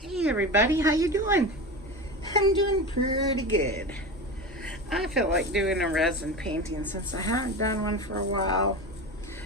Hey everybody, how you doing? I'm doing pretty good. I feel like doing a resin painting since I haven't done one for a while.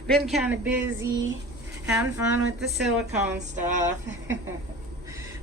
Been kind of busy, having fun with the silicone stuff.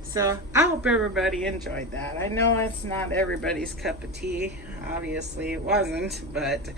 So I hope everybody enjoyed that. I know it's not everybody's cup of tea. Obviously it wasn't, but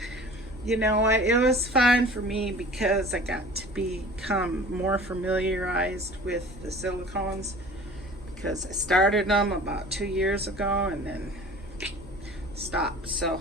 you know what? It was fun for me because I got to become more familiarized with the silicones, because I started them about 2 years ago and then stopped. So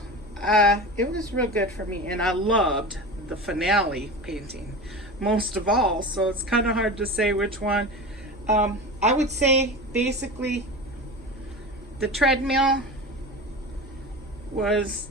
it was real good for me, and I loved the finale painting most of all. So it's kind of hard to say which one. I would say basically the treadmill was,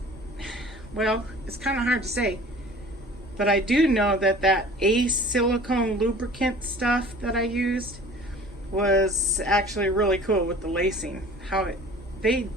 well, it's kind of hard to say, but I do know that that silicone lubricant stuff that I used was actually really cool with the lacing. They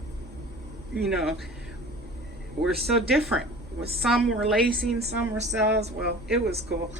were so different. Some were lacing, some were cells. Well, it was cool.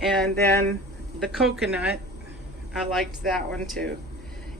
And then the coconut, I liked that one too.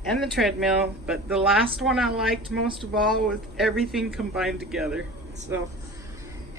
And the treadmill, but the last one I liked most of all with everything combined together. So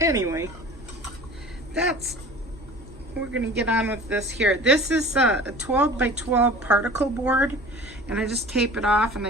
anyway, we're going to get on with this here. This is a 12 by 12 particle board, and I just tape it off, and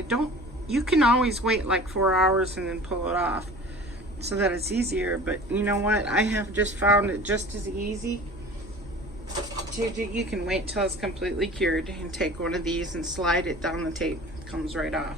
you can always wait like 4 hours and then pull it off so that it's easier. But you know what? I have just found it just as easy you can wait till it's completely cured and take one of these and slide it down the tape. It comes right off.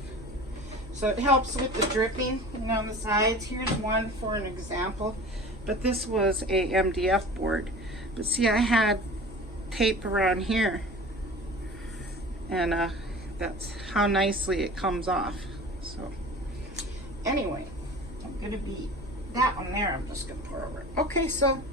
So it helps with the dripping on the sides. Here's one for an example, but this was a MDF board. But see, I had tape around here, and that's how nicely it comes off. So anyway, I'm gonna be that one there. I'm just gonna pour over it. Okay, so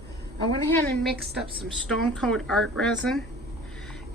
I went ahead and mixed up some Stone Coat Art Resin,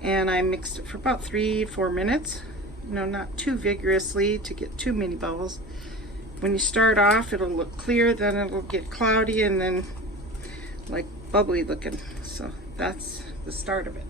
and I mixed it for about 3-4 minutes. Not too vigorously to get too many bubbles. When you start off, it'll look clear, then it'll get cloudy, and then like bubbly looking. So that's the start of it.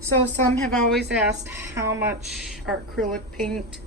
So some have always asked how much acrylic paint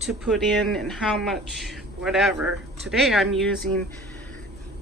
to put in and how much whatever. Today I'm using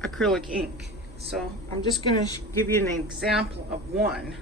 acrylic ink. So I'm just going to give you an example of one,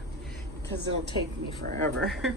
because it'll take me forever.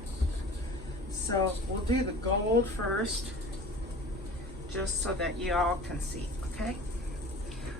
So we'll do the gold first, just so that you all can see, okay?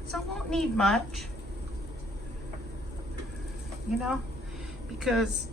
So it won't need much, because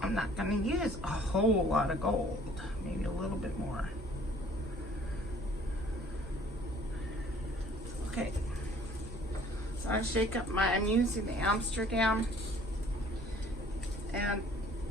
I'm not going to use a whole lot of gold, maybe a little bit more. Okay, so I shake up I'm using the Amsterdam, and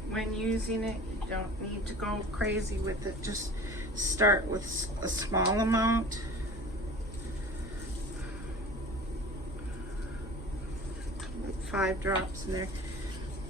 when using it, you don't need to go crazy with it. Just start with a small amount. Like 5 drops in there.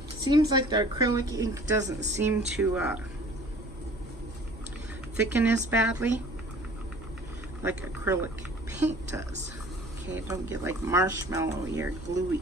Seems like the acrylic ink doesn't seem to thicken as badly like acrylic paint does. Okay, don't get like marshmallowy or gluey.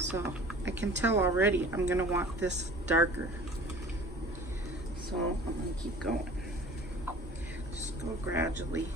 So I can tell already I'm gonna want this darker. So I'm gonna keep going. Just go gradually.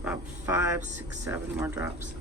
About 5, 6, 7 more drops.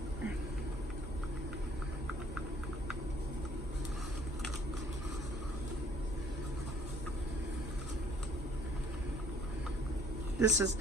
This is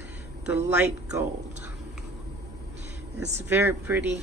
the light gold. It's very pretty.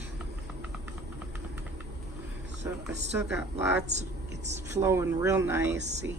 So I still got lots. It's flowing real nice. See,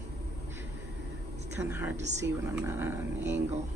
it's kind of hard to see when I'm not on an angle.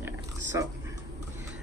There. So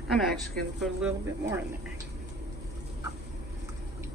I'm actually going to put a little bit more in there.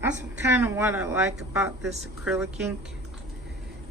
That's kind of what I like about this acrylic ink,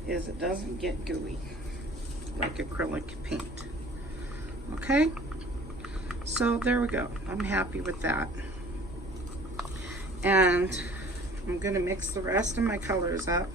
is it doesn't get gooey like acrylic paint. Okay, so there we go. I'm happy with that. And I'm going to mix the rest of my colors up.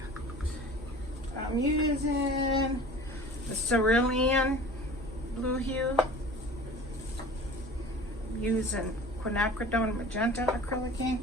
I'm using the Cerulean blue hue. I'm using Quinacridone magenta acrylic ink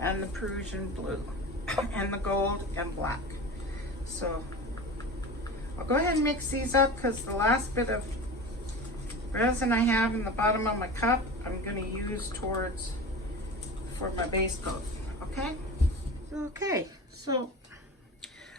and the Prussian blue. and the gold and black. So I'll go ahead and mix these up because the last bit of resin I have in the bottom of my cup, I'm going to use for my base coat. Okay, so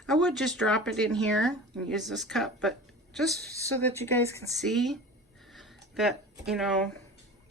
I would just drop it in here and use this cup, but just so that you guys can see that, you know,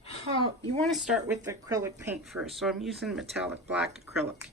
how you want to start with the acrylic paint first. So I'm using metallic black acrylic.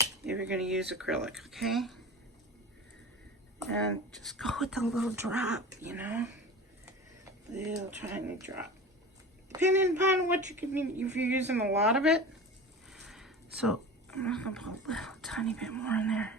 If you're going to use acrylic, okay? And just go with a little drop, you know, little tiny drop, depending upon what you can, if you're using a lot of it. So I'm not gonna put a little tiny bit more in there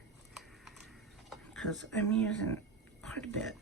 because I'm using quite a bit.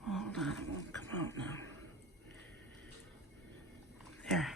Hold on, it won't come out now. There.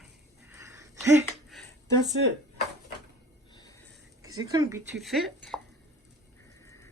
Hey, that's it. Because it's gonna be too thick.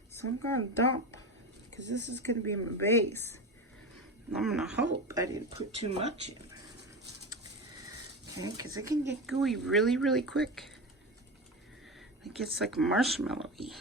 So I'm going to dump, because this is going to be my base. And I'm going to hope I didn't put too much in. Okay, because it can get gooey really, really quick. It gets like marshmallowy.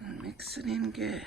And mix it in good.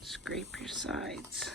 Scrape your sides.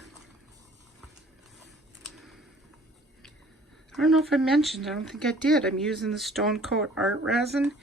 I don't know if I mentioned, I don't think I did. I'm using the Stone Coat Art Resin,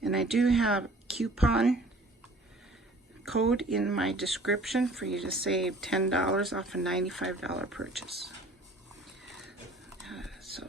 and I do have coupon code in my description for you to save $10 off a $95 purchase. So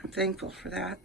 I'm thankful for that.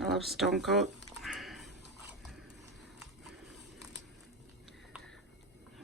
I love Stone Coat.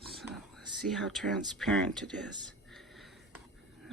So let's see how transparent it is.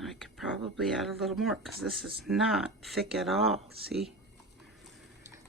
I could probably add a little more because this is not thick at all, see?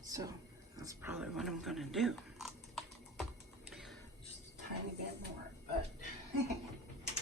So that's probably what I'm going to do. Just a tiny bit more, but I'm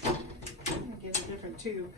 going to get a different tube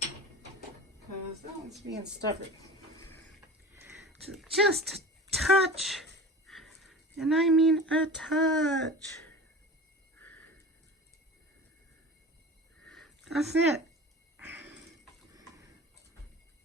because that one's being stubborn. So just a touch, and I mean a touch. That's it.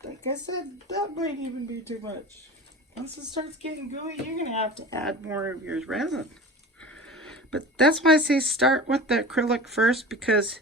Like I said, that might even be too much. Once it starts getting gooey, you're going to have to add more of your resin. But that's why I say start with the acrylic first, because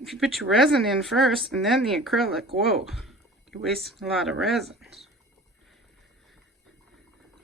if you put your resin in first and then the acrylic, whoa, you're wasting a lot of resin.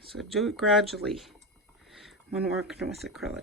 So do it gradually when working with acrylic.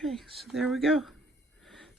Okay, so there we go.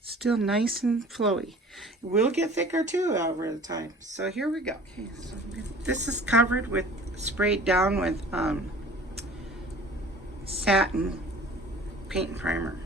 Still nice and flowy. It will get thicker too over the time. So here we go. Okay, so this is covered with, sprayed down with satin paint and primer.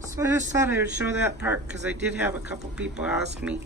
So I just thought I would show that part because I did have a couple people ask me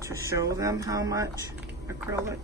to show them how much acrylic.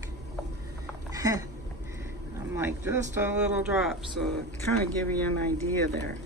I'm like, just a little drop, so kind of give you an idea there.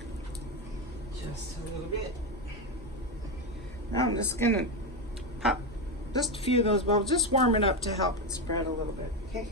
Just a little bit. Now I'm just gonna pop just a few of those bubbles, just warm it up to help it spread a little bit, okay?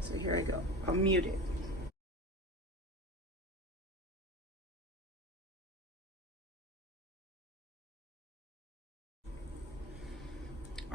So here I go. I'll mute it.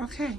Okay.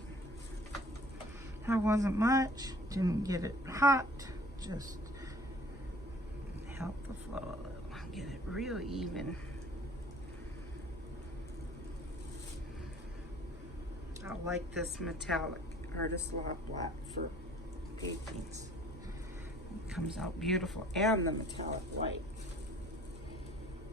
That wasn't much. Didn't get it hot. Just help the flow a little. Get it real even. I like this metallic Artist Lock Black for paintings. It comes out beautiful, and the metallic white.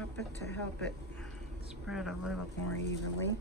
top it to help it spread a little more evenly. And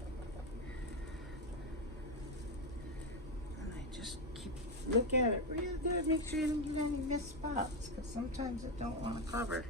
I just keep look at it real good, make sure you don't get any missed spots, because sometimes it don't want to cover.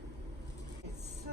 It's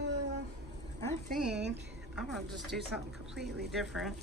I think I'm gonna just do something completely different.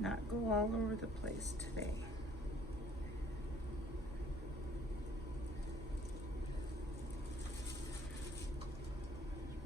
Not go all over the place today.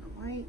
The white.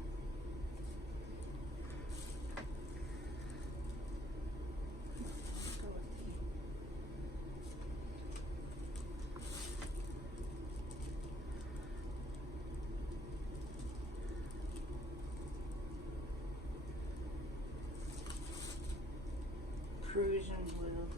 Prussian blue.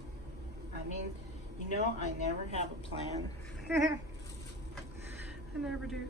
I mean, you know, I never have a plan. I never do.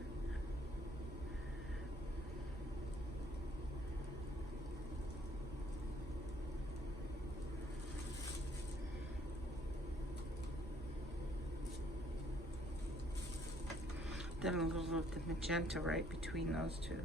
Then a little of the magenta right between those two.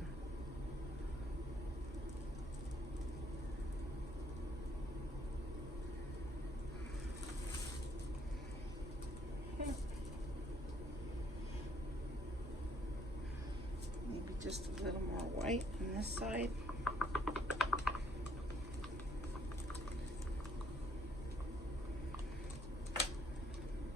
Maybe just a little more white on this side.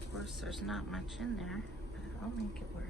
Of course, there's not much in there, but I'll make it work.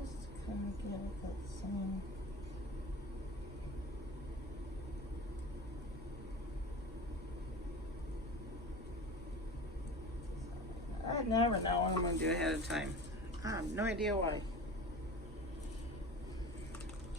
Just kind of get it that same. I never know what I'm going to do ahead of time. I have no idea why.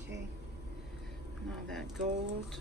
Okay, now that gold,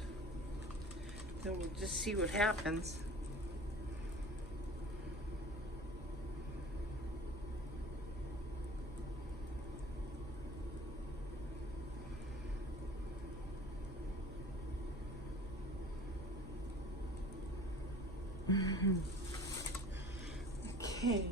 then we'll just see what happens. Okay,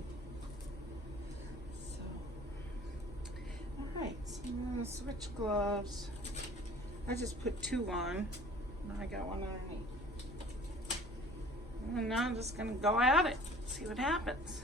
so, all right, so I'm gonna switch gloves. I just put 2 on, now I got one underneath. And now I'm just gonna go at it, see what happens.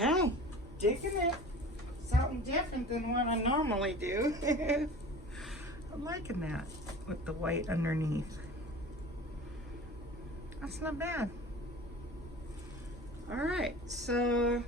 Okay, digging it. Something different than what I normally do. I'm liking that with the white underneath. That's not bad. All right, so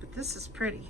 but this is pretty.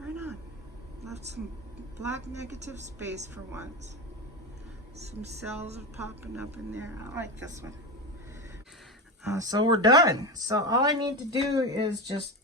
Right on. Left some black negative space for once. Some cells are popping up in there. I like this one. So we're done. So all I need to do is just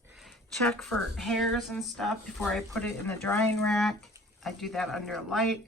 check for hairs and stuff before I put it in the drying rack. I do that under light.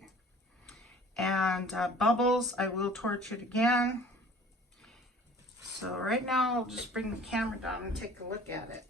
And bubbles, I will torch it again. So right now I'll just bring the camera down and take a look at it.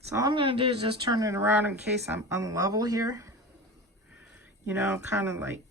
So all I'm going to do is just turn it around in case I'm unlevel here. You know, kind of like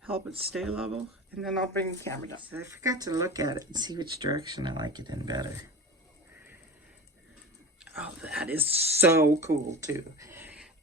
help it stay level. And then I'll bring the camera down. So I forgot to look at it and see which direction I like it in better. Oh, that is so cool too.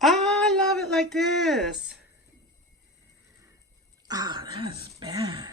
Oh, I love it like this. Oh, that is bad.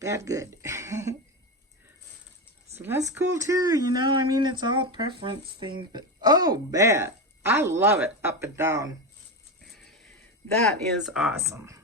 Bad good. So that's cool too, you know, I mean, it's all preference thing, but oh, bad. I love it up and down. That is awesome.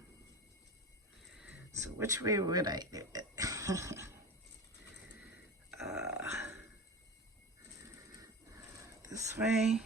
So which way would I do it? This way.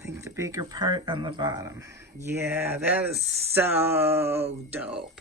I think the bigger part on the bottom. Yeah, that is so dope.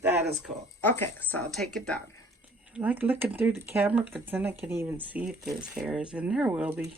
That is cool. Okay, so I'll take it down. I like looking through the camera because then I can even see if there's hairs, and there will be.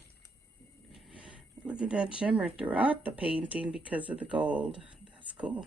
Look at that shimmer throughout the painting because of the gold. That's cool.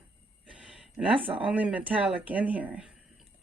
And that's the only metallic in here.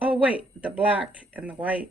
Oh wait, the black and the white.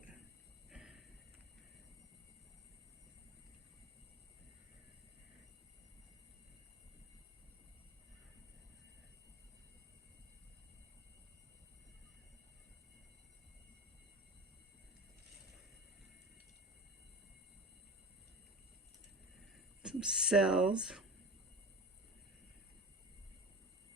Some cells.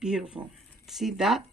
Beautiful. See that?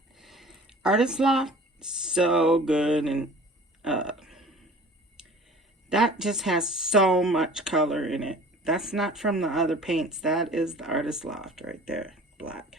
Artist Loft, so good. And that just has so much color in it. That's not from the other paints. That is the Artist Loft right there. Black.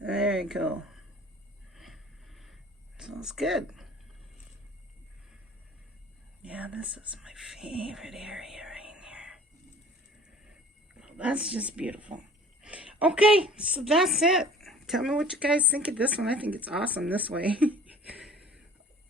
Very cool. Smells good. Yeah, this is my favorite area right here. Well, that's just beautiful. Okay, so that's it. Tell me what you guys think of this one. I think it's awesome this way.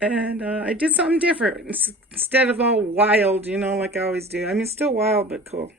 And I did something different instead of all wild, you know, like I always do. I mean, still wild, but cool.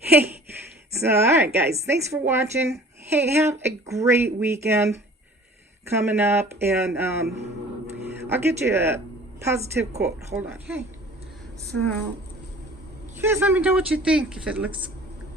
Hey, so all right, guys, thanks for watching. Hey, have a great weekend coming up, and I'll get you a positive quote. Hold on. Okay, so you guys let me know what you think, if it looks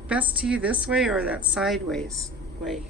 best to you this way or that sideways way.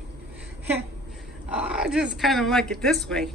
I just kind of like it this way.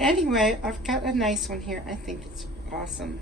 Anyway, I've got a nice one here. I think it's awesome.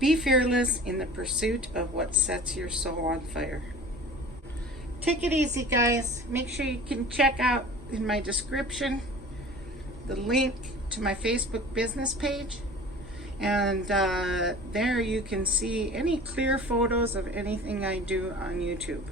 Be fearless in the pursuit of what sets your soul on fire. Take it easy, guys. Make sure you can check out in my description the link to my Facebook business page, and there you can see any clear photos of anything I do on YouTube.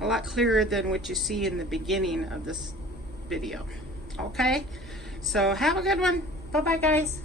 A lot clearer than what you see in the beginning of this video. Okay, so have a good one. Bye bye, guys.